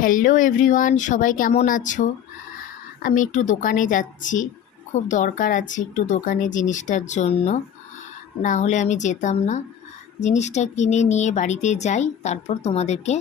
Hello everyone, সবাই কেমন আছো? আমি একটু দোকানে যাচ্ছি, খুব দরকার আছে একটু দোকানে জিনিসটার জন্য, না হলে আমি যেতাম না। জিনিসটা কিনে নিয়ে বাড়িতে যাই, তারপর তোমাদেরকে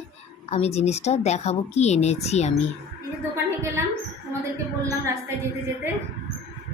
আমি জিনিসটা দেখাবো কি এনেছি আমি। এই যে দোকানে গেলাম, তোমাদেরকে বললাম রাস্তায় যেতে যেতে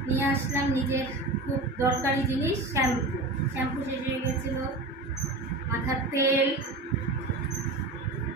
নিয়ে আসলাম নিজের খুব দরকারি জিনিস, শ্যাম্পু শেষ হয়ে গেছিলো, মাথার তেল,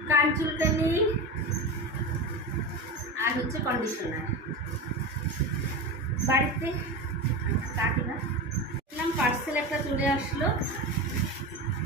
কান চুলকানি আর হচ্ছে কন্ডিশনার। বাড়িতে কাকিনা দেখলাম পার্সেল একটা চলে আসলো।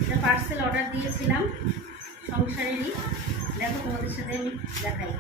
এটা পার্সেল অর্ডার দিয়েছিলাম সংসারেরই। দেখো তোমাদের সাথে আমি দেখাই।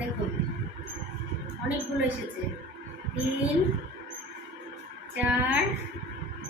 দেখুন অনেকগুলো এসেছে, 3, 4,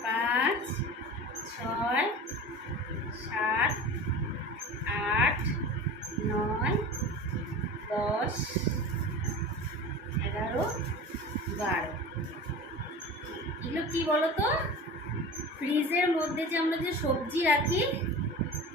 5, 6, 7, 8, 9, 10, 11, 12। এগুলো কি বলো তো? ফ্রিজের মধ্যে যে আমরা যে সবজি রাখি,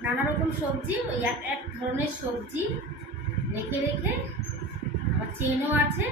নানা রকম সবজি, ওই এক এক ধরনের সবজি রেখে রেখে, আবার চেনও আছে,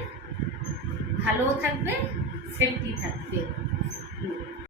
ভালোও থাকবে, সেফটি থাকবে।